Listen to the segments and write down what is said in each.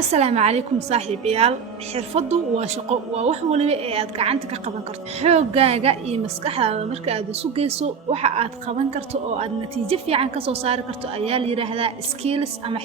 السلام عليكم صاحبيال xirfadu waa shaqo waa wax waliba ee aad gacanta ka qaban karto xoogaaga iyo maskaxdaada marka aad isu geyso waxa aad qaban karto oo aad natiijo fiican ka soo saari karto ayaa la yiraahdaa skills ama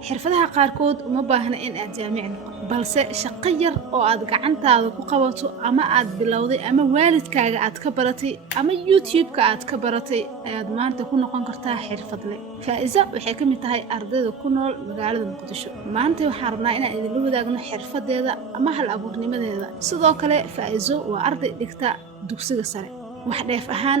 xirfadaha qaarkood uma baahna in aad jaamic noqoto balse shaqo yar oo aad gacantaada ku qabato ama aad bilowday ama waalidkaaga aad ka baratay ama youtube-ka aad ka baratay ayaad maanta ku noqon kartaa xirfadle faa'iiso waxay ka mid tahay ardayda ku nool magaalada muqdisho maanta waxaan rabnaa inaan idinla wadaagno xirfadeeda ama hal abuurnimadeeda sidoo kale faa'iiso waa arday dhigta dugsiga sare wax dheef ahaan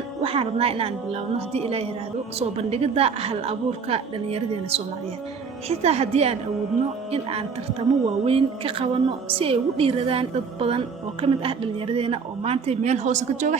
waxaan rabnaa inaan bilowno haddii ilaahay yiraahdo soo bandhigida hal abuurka dhallinyaradeena Soomaaliyeed xitaa haddii aan awoodno in aan tartamo waaweyn ka qabanno si ay ugu dhiiradaan dad badan oo ka mid ah dhallinyaradeena oo maanta meel hoose ka jooga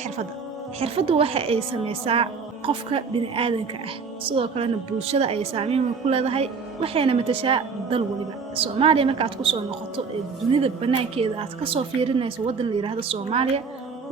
xirfadu waxa ay sameysaa qofka bini'aadanka ah sidoo kalena bulshada ay saameyn weyn ku leedahay waxayna matashaa dal waliba Soomaaliya marka aad ku soo noqoto ee dunida banaankeeda aad ka soo fiirinayso wadan la yiraahdo Soomaaliya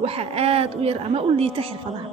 waxa aad u yar ama u liita xirfadaha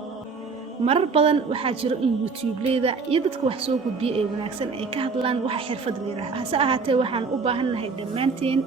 marar badan waxaa jiro in youtube-leyda iyo dadka wax soo gudbiya ee wanaagsan ay ka hadlaan waxa xirfad la yiraahdo hase ahaatee waxaan u baahannahay dhammaanteen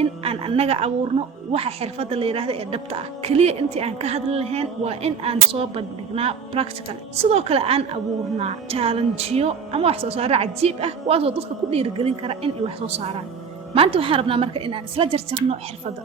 in aan annaga abuurno waxa xirfadda la yiraahdo ee dhabta ah kaliya intii aan ka hadli lahayn waa in aan soo bandhignaa practical sidoo kale aan abuurnaa challengeyo ama wax soo saaro cajiib ah kuwaasoo dadka ku dhiirigelin kara in ay wax soo saaraan maanta waxaan rabnaa marka in aan isla jarjarno xirfadda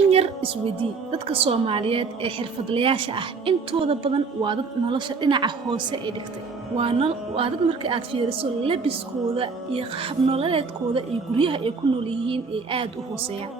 in yar isweydii dadka Soomaaliyeed ee xirfadlayaasha ah intooda badan waa dad nolosha dhinaca hoose ay dhigtay waa dad marka aad fiiriso labiskooda iyo hab nololeedkooda iyo guryaha ay ku nool yihiin ee aad u hooseeyaan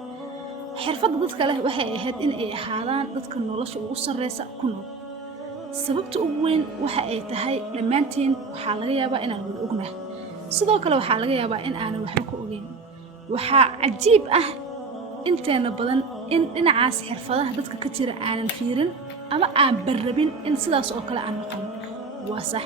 xirfadda dadka leh waxay ahayd in ay ahaadaan dadka nolosha ugu sarreysa ku nool sababta ugu weyn waxa ay tahay dhammaanteen waxaa laga yaabaa inaan wada ognahay sidoo kale waxaa laga yaabaa in aanan waxba ka ogeyn waxaa cajiib ah inteena badan in dhinacaas xirfadaha dadka ka jira aanan fiirin ama aan barrabin in sidaas oo kale aan noqon waa sax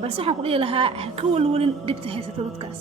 balse waxaan ku dhihi lahaa ha ka walwalin dhibta haysata dadkaas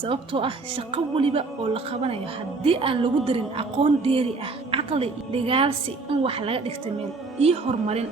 sababtoo ah shaqo waliba oo la qabanayo haddii aan lagu darin aqoon dheeri ah caqli dhigaalsi in wax laga dhigta meel iyo horumarin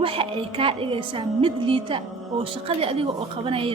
waxa ay kaa dhigaysaa mid liita oo shaqadii adiga oo qabanayay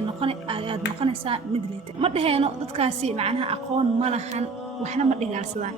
ayaad noqonaysaa mid liita ma dhaheeno dadkaasi macnaha aqoon ma lahan waxna ma dhigaalsadaan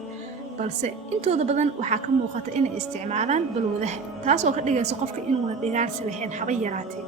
balse intooda badan waxaa ka muuqata inay isticmaalaan balwadaha taasoo ka dhigaysa qofka inuuna dhigaalsi lahayn haba yaraatee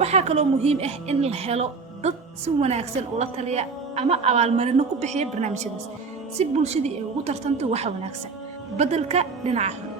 waxaa kaloo muhiim ah in la helo dad si wanaagsan ula taliya ama abaalmarino ku bixiya barnaamijyadaas si bulshadii ay ugu tartanto waxa wanaagsan beddelka dhinaca xun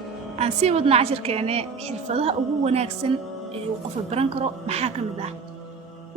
aan sii wadno cashirkeena xirfadaha ugu wanaagsan ee uu qof baran karo maxaa ka mid ah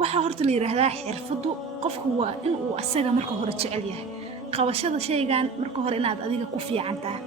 waxaa horta la yiraahdaa xirfadu qofku waa in uu asaga marka hore jecel yahay qabashada shaygan marka hore inaad adiga ku fiican tahay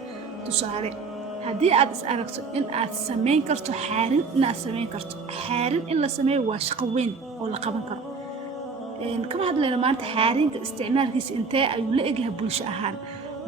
tusaale haddii aad is aragto in aad sameyn karto xaarin in la sameeyo waa shaqo weyn oo la qaban karo kama hadlayno maanta xaarinka isticmaalkiisa intee ayuu la egyahay bulsho ahaan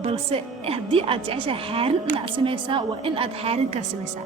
balse haddii aad jeceshahay xaarin inaad sameysaa waa in aad xaarinkaas sameysaa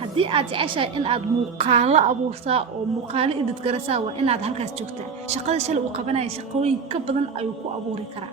haddii aad jeceshahay in aad muuqaalo abuurtaa oo muuqaalo idadgarasaa waa inaad halkaas joogtaa shaqada shalay uu qabanaya shaqooyin ka badan ayuu ku abuuri karaa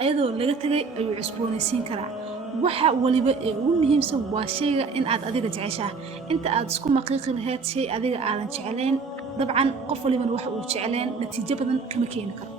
ayadoo laga tagay ayuu cusboonaysiin karaa waxa waliba ee ugu muhiimsan waa shayga in aad adiga jeceshahay inta aad isku maqiiqi lahayd shay adiga aadan jeclayn dabcan qof walibana waxa uu jeclayn natiijo badan kama keeni karo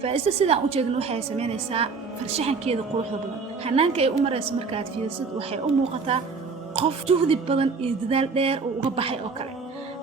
faa'iido sidaan u jeedin waxay sameynaysaa farshaxankeeda quruxda badan hanaanka ay u marayso marka aad fiirisid waxay u muuqataa qof juhdi badan iyo dadaal dheer oo uga baxay oo kale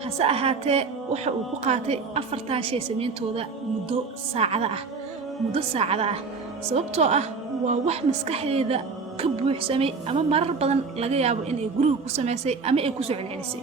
hase ahaatee waxa uu ku qaatay 4 shay sameyntooda muddo saacada ah sababtoo ah waa wax maskaxdeeda ka buuxsamay ama marar badan laga yaabo in ay guriga ku sameysay ama ay ku soo celcelisay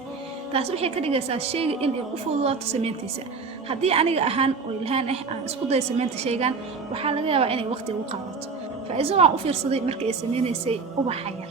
taas waxay ka dhigaysaa shayga in ay u fududaato sameyntiisa haddii aniga ahaan oo ilhaan aan isku day sameynta shaygan waxaa laga yaabaa inay waqti ugu qaadato faa'iiso waan u fiirsaday markii ay sameynaysay ubaxa yar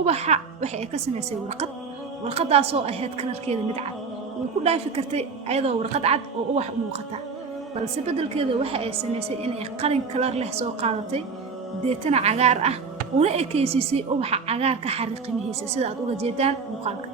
ubaxa waxay ka sameysay warqadaasoo ahayd kalarkeeda mid cad way ku dhaafi kartay ayadoo warqad cad oo ubax u muuqata balse beddelkeeda waxa ay sameysay inay qalin kalar leh soo qaadatay deetana cagaar ah una ekaysiisay ubaxa cagaarka xariiqimihiisa sida aad uga jeedaan muuqaalka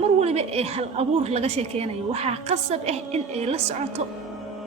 mar waliba ee hal abuur laga sheekeynayo waxaa qasab ah in ay la socoto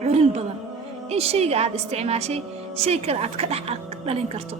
curin badan in shayga aad isticmaashay shay kale aad ka dhex dhalin karto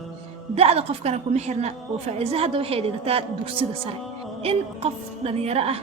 da'da qofkana kuma xirna oo faa'iido hadda waxay dhigataa dugsiga sare in qof dhalinyaro ah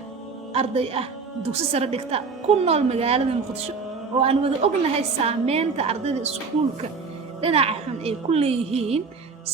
arday ah dugsi sare dhigta ku nool magaalada Muqdisho oo aan wada ognahay saameynta ardayda iskuulka dhinaca xun ay ku leeyihiin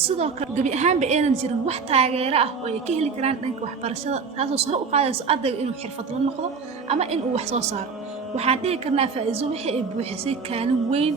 sidoo kale gabi ahaanba aynan jirin wax taageero ah oo ay ka heli karaan dhanka waxbarashada taasoo sare u qaadayso ardayga inuu xirfad la noqdo ama inuu wax soo saaro waxaan dhihi karnaa Faa'iizo wixii ay buuxisay kaalin weyn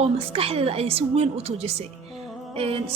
oo maskaxdeeda ay si weyn u tuujisay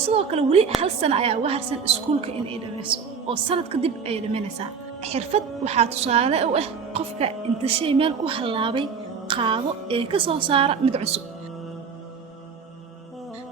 sidoo kale weli hal sano ayaa uga harsan iskuulka in ay dhameyso oo sanad kadib ay dhameynaysaa xirfad waxaa tusaale u ah qofka inta shay meel ku halaabay qaado ee ka soo saara mid cusub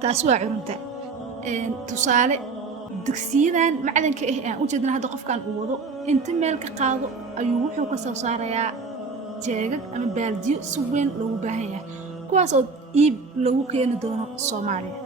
taas waa curunta tusaale dugsiyadan macdanka ah aan u jeedna hadda qofkan uu wado inta meel ka qaado ayuu wuxuu ka soo saarayaa jeegag ama baaldiyo si weyn loogu baahan yahay kuwaas oo iib lagu keeni doono Soomaaliya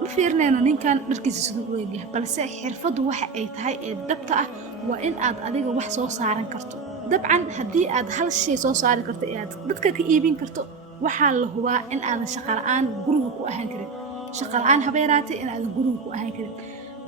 ma fiirnayno ninkan dharkiisa sidoo u eegyahay balse xirfadu waxa ay tahay ee dhabta ah waa in aad adiga wax soo saaran karto dabcan haddii aad hal shay soo saari karto ee aad dadka ka iibin karto waxaa la hubaa in aadan shaqo la'aan guriga ku ahaan karin shaqo la'aan habeeraatay in aadan guriga ku ahaan karin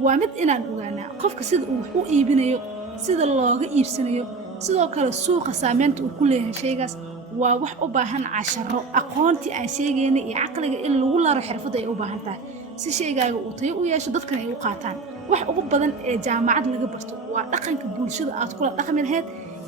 waa mid inaan ogaanaa qofka sida uu wax u iibinayo sida looga iibsanayo sidoo kale suuqa saameynta uu ku leeyahay shaygaas waa wax u baahan casharo aqoontii aan sheegaynay iyo caqliga in lagu laro xirfadda ay u baahan tahay si shaygaaga uu tayo u yeesho dadkan ay u qaataan wax ugu badan ee jaamacad laga barto waa dhaqanka bulshada aad kula dhaqmi lahayd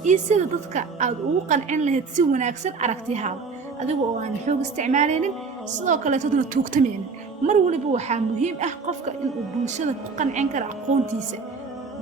iyo sida dadka aad ugu qancin lahayd si wanaagsan aragtiyahaada adiga oo aan xoog isticmaalaynin sidoo kale dadna tuugtamaynin mar waliba waxaa muhiim ah qofka inuu bulshada ku qancin karo aqoontiisa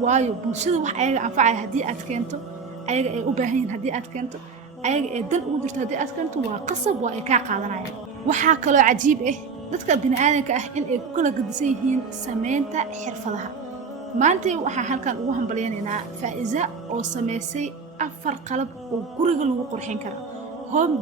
waayo bulshada wax ayaga anfacaya haddii aad keento ayaga ay u baahan yihiin haddii aad keento ayaga ee dan ugu jirto haddii aad keento waa qasab waa ay kaa qaadanayaan waxaa kaloo cajiib ah dadka bini'aadanka ah in ay ku kala gedisan yihiin samaynta xirfadaha maanta waxaan halkan ugu hambalyaynaynaa Faa'iiza oo samaysay 4 qalab oo guriga lagu qurxin karo home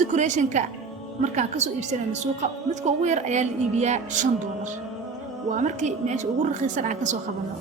decoration-ka markaan ka soo iibsanayno suuqa midka ugu yar ayaa la iibiyaa $5 waa markii meesha ugu raqiisan aan ka soo qabanno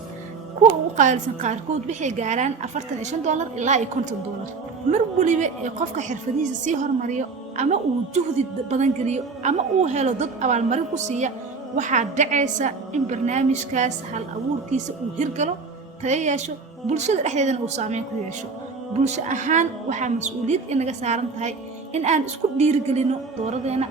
kuwa ugu qaalisan qaarkood waxay gaaraan $45 ilaa $50 mar waliba ee qofka xirfadiisa sii hormariyo ama uu juhdi badan geliyo ama uu helo dad abaalmarin ku siiya waxaa dhacaysa in barnaamijkaas hal abuurkiisa uu hirgalo tayo yeesho bulshada dhexdeedana uu saameyn ku yeesho bulsho ahaan waxaa mas'uuliyad inaga saaran tahay in aan isku dhiirigelino dooradeena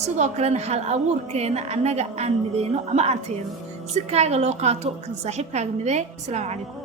sidoo kalena hal abuurkeena annaga aan mideyno ama aan tayano si kaaga loo qaato kan saaxiibkaaga midee. Assalaamu calaykum.